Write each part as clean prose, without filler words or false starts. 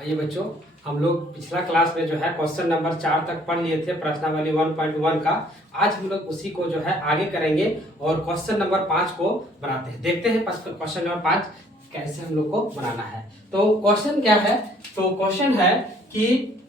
आइए बच्चों, हम लोग पिछला क्लास में जो है क्वेश्चन नंबर 4 तक पढ़ लिए थे प्रश्नावली 1.1 का। आज हम लोग उसी को जो है आगे करेंगे और क्वेश्चन नंबर 5 को बनाते हैं। देखते हैं क्वेश्चन नंबर 5 कैसे हम लोग को बनाना है। तो क्वेश्चन क्या है? तो क्वेश्चन है कि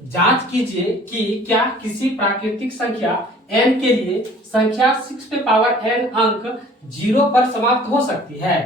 जांच कीजिए कि क्या किसी प्राकृतिक संख्या n के लिए संख्या 6 पे पावर n अंक 0 पर समाप्त हो सकती है।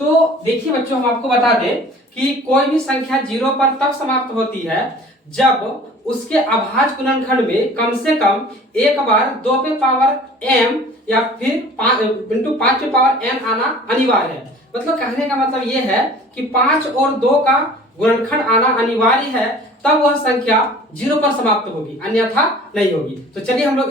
तो देखिए बच्चों, हम आपको बता दें कि कोई भी संख्या 0 पर तब समाप्त होती है जब उसके अभाज्य गुणनखंड में कम से कम एक बार 2 पे पावर m या फिर 5 पे पावर n आना अनिवार्य है। मतलब कहने का मतलब यह है कि 5 और 2 का गुणनखंड आना अनिवार्य है, तब वह संख्या 0 पर समाप्त होगी, अन्यथा नहीं होगी। तो चलिए हम लोग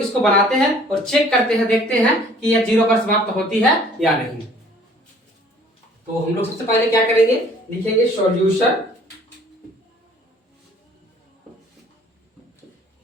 इसको बनाते हैं और चेक करते हैं, देखते हैं कि यह 0 पर समाप्त होती है या नहीं। तो हम लोग सबसे पहले क्या करेंगे, लिखेंगे सॉल्यूशन।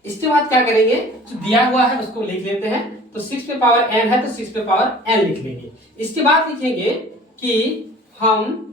इसके बाद क्या करेंगे, जो दिया हुआ है उसको लिख लेते हैं। तो 6 पे पावर n है तो 6 पे पावर n लिख लेंगे। इसके बाद लिखेंगे कि हम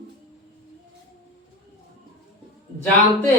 जानते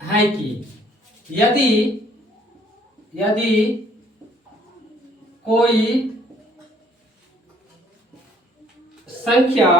हैं कि यदि कोई संख्या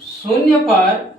0 पर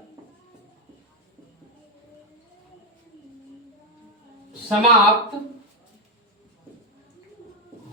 समाप्त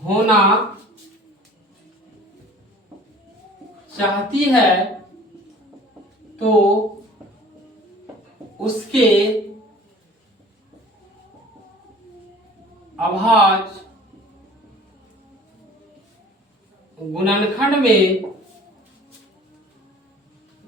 होना चाहती है तो उसके अभाज्य गुणनखंड में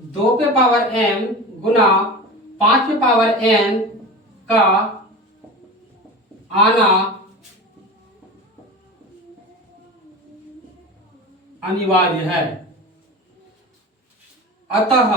2 पे पावर m गुना 5 पे पावर n का आना अनिवार्य है। अतः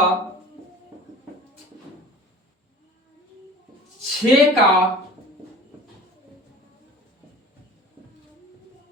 6 का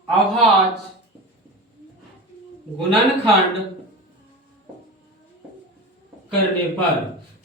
अभाज्य गुणनखंड करने पर,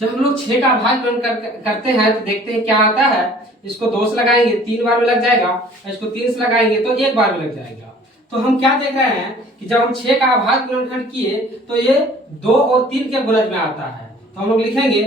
जब हम लोग 6 का अभाज्य गुणन करते हैं तो देखते हैं क्या आता है। इसको 2 से लगाएंगे 3 बार में लग जाएगा, इसको 3 से लगाएंगे तो 1 बार में लग जाएगा। तो हम क्या देख रहे हैं कि जब हम 6 का अभाज्य गुणनखंड किए तो ये 2 और 3 के गुणज में आता है। तो हम लोग लिखेंगे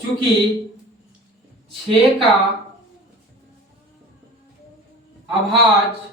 चूंकि 6 का अभाज्य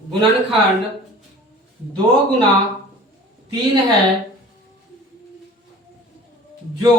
गुणनखंड 2 गुना 3 है, जो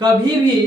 कभी भी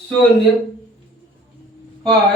0 पर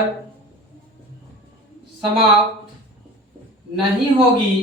समाप्त नहीं होगी,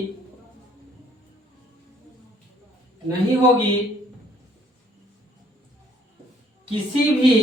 किसी भी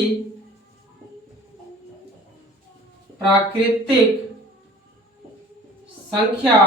प्राकृतिक संख्या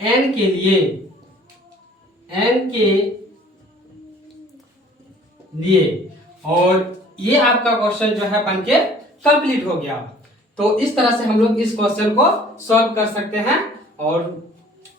n के लिए। और ये आपका क्वेश्चन जो है बनके कंप्लीट हो गया। तो इस तरह से हम लोग इस क्वेश्चन को सॉल्व कर सकते हैं। और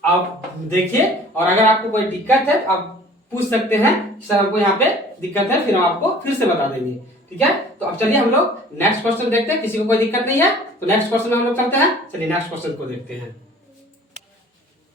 आप देखिए, और अगर आपको कोई दिक्कत है आप पूछ सकते हैं सर हमको यहाँ पे दिक्कत है, फिर हम आपको फिर से बता देंगे। ठीक है, तो अब चलिए हम लोग नेक्स्ट क्वेश्चन देखते हैं। किसी को कोई दिक्कत नहीं है तो नेक्स्ट क्वेश्चन में हम लोग चलते हैं। चलिए नेक्स्ट क्वेश्चन को देखते हैं।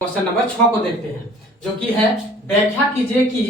क्वेश्चन नंबर 6 को देखते हैं, जो कि है व्याख्या कीजिए कि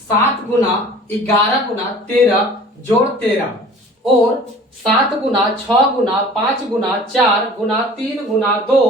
7 गुना 11 गुना 13 जोड़ 13 और 7 गुना 6 गुना 5 गुना 4 गुना 3 गुना 2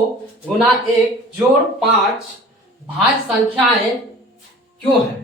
गुना 1 जोड़ 5 भाज्य संख्याएं क्यों है।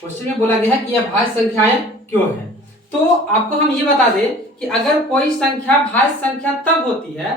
क्वेश्चन में बोला गया है कि यह भाज्य संख्याएं क्यों है। तो आपको हम ये बता दें कि अगर कोई संख्या भाज्य संख्या तब होती है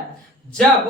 जब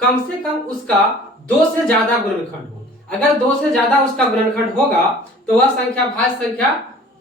कम से कम उसका 2 से ज्यादा गुणनखंड हो। अगर 2 से ज्यादा उसका गुणनखंड होगा तो वह संख्या भाज्य संख्या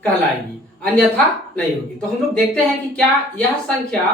कहलाएगी, अन्यथा नहीं होगी। तो हम लोग देखते हैं कि क्या यह संख्या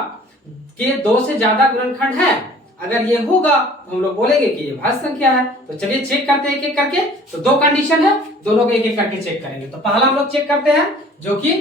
के 2 से ज्यादा गुणनखंड है। अगर ये होगा तो हम लोग बोलेंगे कि ये भाज्य संख्या है। तो चलिए चेक करते हैं एक एक करके। तो दो कंडीशन है, दोनों को एक एक करके चेक करेंगे। तो पहला हम लोग चेक करते हैं जो कि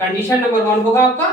कंडीशन नंबर 1 होगा आपका।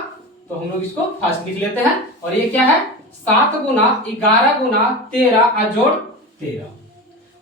तो हम लोग इसको फर्स्ट लिख लेते हैं। और ये क्या है, 7 गुना 11 गुना 13 जोड़ 13।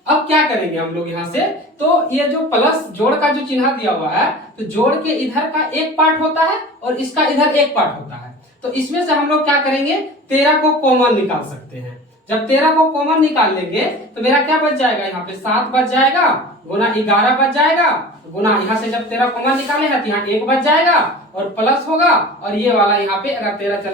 अब क्या करेंगे हम लोग यहाँ से, तो ये जो प्लस जोड़ का जो चिन्ह दिया हुआ है, तो जोड़ के इधर का एक पार्ट होता है और इसका इधर एक पार्ट होता है। तो इसमें से हम लोग क्या करेंगे, 13 को कॉमन निकाल सकते हैं। जब 13 को कॉमन निकाल लेंगे तो मेरा क्या बच जाएगा, यहाँ पे 7 बच जाएगा, गुना 11 बच जाएगा, गुना यहाँ से जब 13 कॉमन निकाले हैं तो यहाँ 1 बच जाएगा और प्लस होगा, और ये वाला यहाँ पे अगर 13 चल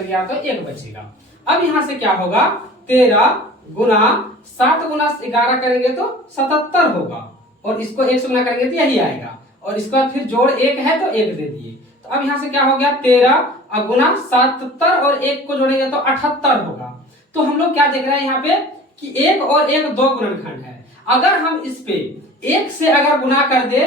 गया तो 1 बचेगा। अब यहाँ से क्या होगा, 13 गुना 7 गुना 11 करेंगे तो 77 होगा, और इसको 1 से गुना करेंगे तो यही आएगा, और इसके बाद फिर जोड़ 1 है तो 1 दे दिए। तो अब यहाँ से क्या हो गया, 13 गुना 77 और 1 को जोड़ेंगे तो 78 होगा। तो हम लोग क्या देख रहे हैं यहाँ पे कि 1 और 1 दो गुणनखंड है। अगर हम इस पे 1 से अगर गुना कर दे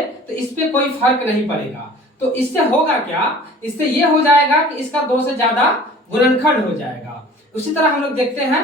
तो इस पे कोई फर्क नहीं पड़ेगा। तो इससे होगा क्या, इससे ये हो जाएगा कि इसका 2 से ज्यादा गुणनखंड हो जाएगा। उसी तरह हम लोग देखते हैं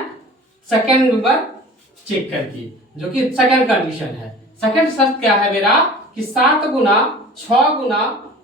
सेकेंड नंबर चेक करके, जो कि सेकेंड कंडीशन है। सेकेंड शर्त क्या है मेरा कि 7 गुना 6 गुना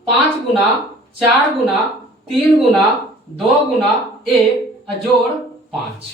5 गुना 4 गुना 3 गुना 2 गुना 1 जोड़ 5।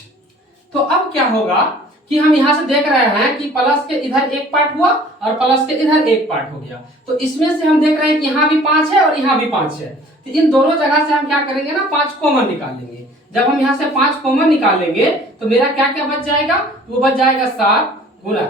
तो अब क्या होगा कि हम यहां से देख रहे हैं कि प्लस के इधर एक पार्ट हुआ और प्लस के इधर एक पार्ट हो गया। तो इसमें से हम देख रहे हैं कि यहाँ भी 5 है और यहाँ भी 5 है। तो इन दोनों जगह से हम क्या करेंगे ना, 5 कॉमन निकाल लेंगे। जब हम यहाँ से 5 कॉमन निकालेंगे तो मेरा क्या क्या बच जाएगा, वो बच जाएगा 7 गुना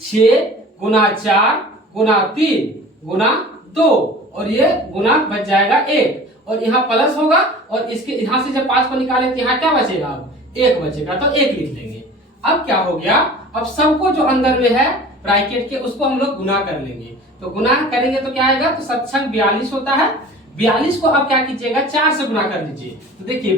6 गुना 4 गुना 3 गुना 2, और ये गुना बच जाएगा 1, और यहाँ प्लस होगा, और इसके यहाँ से जब 5 को निकाले तो यहाँ क्या बचेगा, अब 1 बचेगा, तो 1 लिख लेंगे। अब क्या हो गया, अब सबको जो अंदर में है ब्रैकेट के उसको हम लोग गुना कर लेंगे। तो गुना करेंगे तो क्या आएगा, तो 7 42 होता है। 42 को अब क्या कीजिएगा, 4 से गुना कर दीजिए। तो देखिए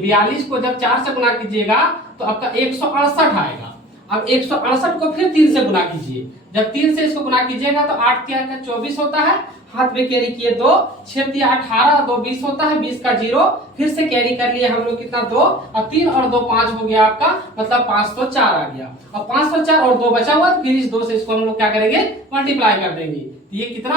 42 को जब 4 से गुना कीजिएगा तो आपका 168 आएगा। अब 168 को फिर 3 से गुना कीजिए। जब 3 से इसको गुना कीजिएगा तो 8 3 का 24 होता है, हाथ में कैरी किए 2, 6 3 18, 2 20 होता है, 20 का 0, फिर से कैरी कर लिए हम लोग कितना 2, और 3 और 2 5 हो गया आपका, मतलब 504 आ गया। अब 504 और 2 बचा हुआ, तो फिर इस 2 से इसको हम लोग क्या करेंगे, मल्टीप्लाई कर देंगे। तो ये कितना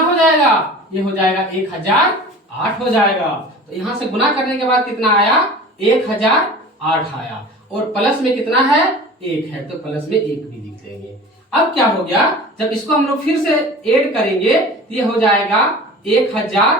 हो जाएगा, ये हो जाएगा 1008 हो जाएगा। तो यहाँ से गुना करने के बाद कितना आया, 1008 आया, और प्लस में कितना है, 1 है, तो प्लस में 1 भी लिख देंगे। अब क्या हो गया, जब इसको हम लोग फिर से ऐड करेंगे तो ये हो जाएगा 1000,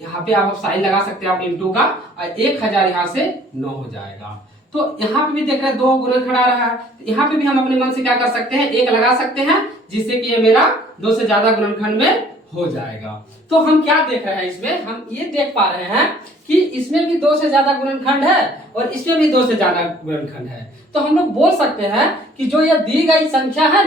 यहाँ पे आप साइन लगा सकते हैं आप इंटू का, और 1000 यहाँ से 9 हो जाएगा। तो यहाँ पे भी देख रहे हैं 2 गुणनखंड आ रहा है, तो यहाँ पे भी हम अपने मन से क्या कर सकते हैं, 1 लगा सकते हैं, जिससे कि ये मेरा 2 से ज्यादा गुणनखंड में हो जाएगा। तो हम क्या देख रहे हैं इसमें, हम ये देख पा रहे हैं कि इसमें भी 2 से ज्यादा गुणनखंड है और इसमें भी 2 से ज्यादा गुणनखंड है। तो हम लोग बोल सकते हैं कि जो यह दी गई संख्या है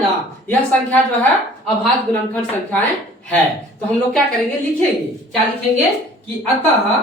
ना, यह संख्या जो है अभाज्य गुणनखंड संख्याएं है। तो हम लोग क्या करेंगे, लिखेंगे, क्या लिखेंगे कि अतः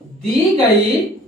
दी गई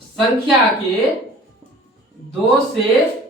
संख्या के 2 से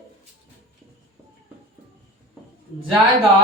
ज्यादा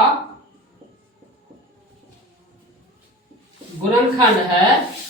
गुणनखंड है,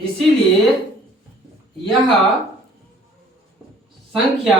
इसीलिए यह संख्या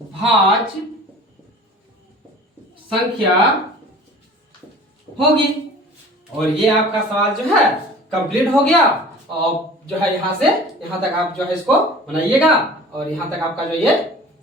भाज्य संख्या होगी। और ये आपका सवाल जो है कंप्लीट हो गया। और जो है यहाँ से यहाँ तक आप जो है इसको बनाइएगा, और यहाँ तक आपका जो ये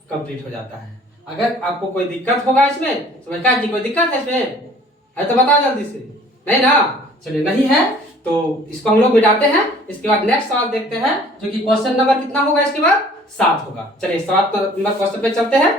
कंप्लीट हो जाता है। अगर आपको कोई दिक्कत होगा इसमें, समझता है जी, कोई दिक्कत है इसमें है तो बताओ जल्दी से, नहीं ना, चलिए नहीं है तो इसको हम लोग मिटाते हैं। इसके बाद नेक्स्ट सवाल देखते हैं, जो कि क्वेश्चन नंबर कितना होगा, इसके बाद 7 होगा। चलिए सवाल नंबर क्वेश्चन पे चलते हैं।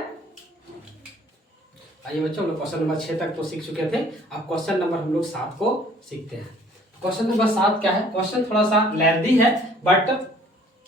आइए बच्चों, हम लोग क्वेश्चन नंबर 6 तक तो सीख चुके थे, अब क्वेश्चन नंबर हम लोग 7 को सीखते हैं। क्वेश्चन नंबर 7 क्या है, क्वेश्चन थोड़ा सा लेंथी है बट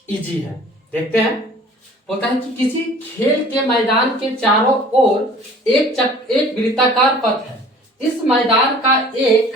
इजी है, देखते हैं। बोलता है कि किसी खेल के मैदान के चारों ओर एक वृत्ताकार पथ है। इस मैदान का एक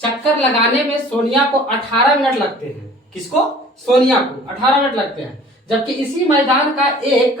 चक्कर लगाने में सोनिया को 18 मिनट लगते हैं। किसको, सोनिया को 18 मिनट लगते हैं। जबकि इसी मैदान का एक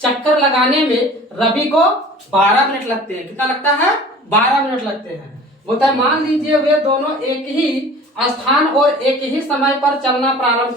चक्कर लगाने में रवि को 12 मिनट लगते हैं। कितना लगता है, 12 मिनट लगते हैं। बोलता है मान लीजिए वे दोनों एक ही स्थान और एक ही समय पर चलना प्रारंभ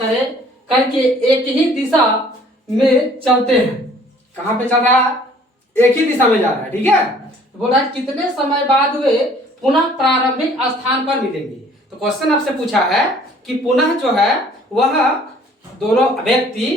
करके एक ही दिशा में चलते हैं। कहां पे चल रहा है? एक ही दिशा में जा रहा है, ठीक है। तो बोला कितने समय बाद वे पुनः प्रारंभिक स्थान पर मिलेंगे। तो क्वेश्चन आपसे पूछा है कि पुनः जो है वह दोनों व्यक्ति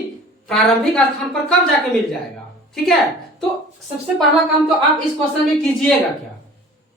प्रारंभिक स्थान पर कब जाके मिल जाएगा, ठीक है। तो सबसे पहला काम तो आप इस क्वेश्चन में कीजिएगा क्या,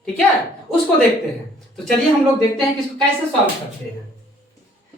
ठीक है, उसको देखते हैं। तो चलिए हम लोग देखते हैं कि इसको कैसे सॉल्व करते हैं।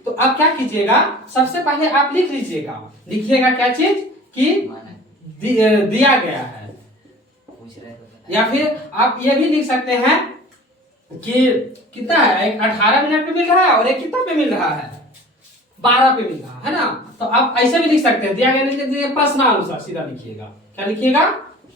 तो आप क्या कीजिएगा, सबसे पहले आप लिख लीजिएगा, लिखिएगा क्या चीज कि दिया गया है, या फिर आप ये भी लिख सकते हैं कि कितना है, एक 18 मिनट पे मिल रहा है और एक कितना पे मिल रहा है, 12 पे मिल रहा है ना। तो आप ऐसे भी लिख सकते हैं, दिया गया नहीं, प्रश्नानुसार सीधा लिखिएगा। क्या लिखिएगा?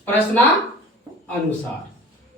प्रश्नानुसार।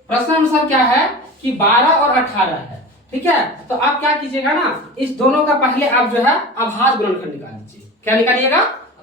प्रश्नानुसार क्या है कि 12 और 18 है, ठीक है। तो आप क्या कीजिएगा ना, इस दोनों का पहले आप जो है अभाज्य गुणनखंड निकाल लीजिए। क्या निकालिएगा?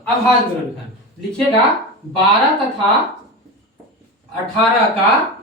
अभाज्य गुणनखंड। लिखिएगा 12 तथा 18 का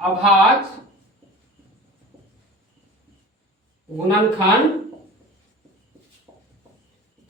अभाज्य गुणनखंड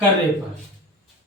करने पर,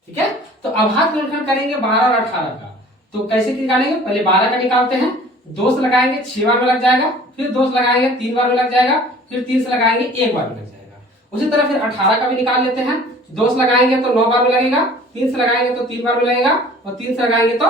ठीक है। तो अभाज्य गुणनखंड करेंगे 12 और 18 का। तो कैसे निकालेंगे? पहले 12 का निकालते हैं, 2 से लगाएंगे 6 बार में लग जाएगा, फिर 2 से लगाएंगे 3 बार में लग जाएगा, फिर 3 से लगाएंगे 1 बार में लग जाएगा। उसी तरह फिर 18 का भी निकाल लेते हैं, 2 से लगाएंगे तो 9 बार में लगेगा, 3 से लगाएंगे तो 3 बार में लगेगा, और 3 से लगाएंगे तो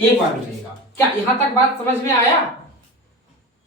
1 बार में लगेगा। क्या यहां तक बात समझ में आया?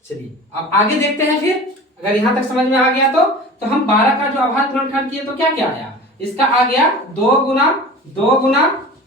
चलिए अब आगे देखते हैं। फिर अगर यहां तक समझ में आ गया तो हम 12 का जो अभाज्य गुणनखंड किए तो क्या क्या आया, इसका आ गया 2 गुना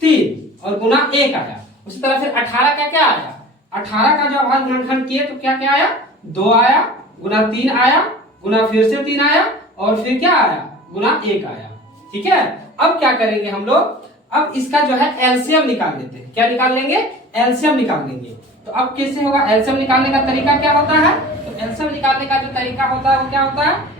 3 और गुना 1 आया। उसी तरह फिर 18 का क्या आया, 18 का जो अभाज्य गुणनखंड किए तो क्या क्या आया, 2 आया, गुना 3 आया, गुना फिर से 3 आया, और फिर क्या आया, गुना 1 आया, ठीक है। अब क्या करेंगे हम लोग, अब इसका जो है एलसीएम निकाल लेते हैं। क्या निकाल लेंगे? एलसीएम निकाल लेंगे। तो अब कैसे होगा एलसीएम निकालने का तरीका क्या होता है? तो एलसीएम निकालने का जो तरीका होता है वो क्या होता है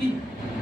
कि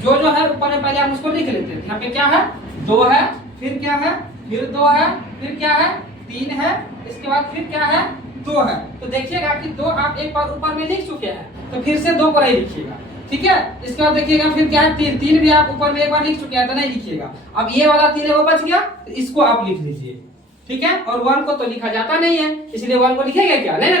जो है ऊपर में पहले हम उसको लिख लेते हैं। यहाँ पे क्या है, 2 है, फिर क्या है, फिर 2 है, फिर क्या है, 3 है, इसके बाद फिर क्या है, 2 है। तो देखिएगा कि 2 आप एक बार ऊपर में लिख चुके हैं, तो फिर से 2 पर ही लिखिएगा, ठीक है। इसके बाद देखिएगा फिर क्या है, 3 भी आप ऊपर में एक बार लिख चुके हैं तो नहीं लिखिएगा। अब ये वाला 3 है वो बच गया, तो इसको आप लिख लीजिए, ठीक है। और 1 को तो लिखा जाता नहीं है, इसलिए 1 को लिखेंगे क्या, नहीं ना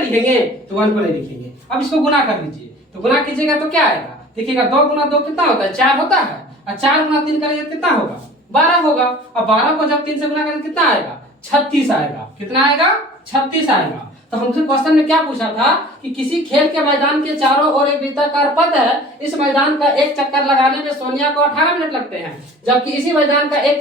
लिखेंगे, तो 1 को नहीं लिखेंगे। अब इसको गुना कर लीजिए, तो गुना कीजिएगा तो क्या आएगा, देखिएगा 2 गुना 2 कितना होता है, 4 होता है, और 4 गुना 3 करेंगे कितना होगा, 12 होगा। और 12 को जब 3 से गुना करेंगे कितना आएगा, 36 आएगा। कितना आएगा, 36 आएगा। तो हमसे क्वेश्चन में क्या पूछा था कि किसी खेल के मैदान के चारों ओर एक वृत्ताकार पथ है, इस मैदान का एक चक्कर लगाने में सोनिया को 18 मिनट लगते हैं, जबकि इसी मैदान का एक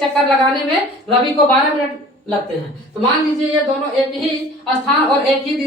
चक्कर लगाने में रवि को 12 मिनट लगते हैं। तो मान लीजिए ये दोनों एक ही स्थान और एक ही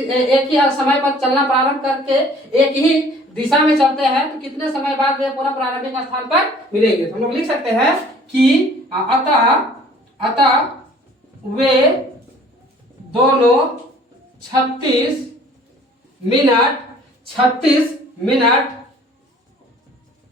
समय पर चलना प्रारंभ करके एक ही दिशा में चलते हैं, तो कितने समय बाद वे पुनः प्रारंभिक स्थान पर मिलेंगे। तो हम लोग लिख सकते हैं कि अतः वे दोनों 36 मिनट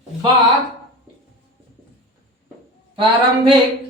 बाद प्रारंभिक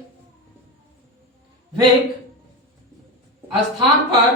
स्थान पर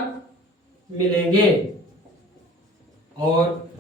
मिलेंगे, और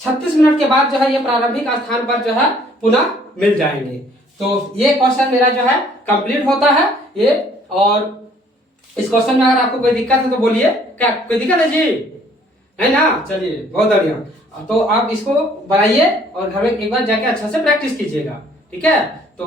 36 मिनट के बाद जो है ये प्रारंभिक स्थान पर जो है पुनः मिल जाएंगे। तो ये क्वेश्चन मेरा जो है कंप्लीट होता है ये। और इस क्वेश्चन में अगर आपको कोई दिक्कत है तो बोलिए, क्या कोई दिक्कत है जी? है ना? चलिए बहुत बढ़िया। तो आप इसको बनाइए और घर में एक बार जाके अच्छा से प्रैक्टिस कीजिएगा, ठीक है।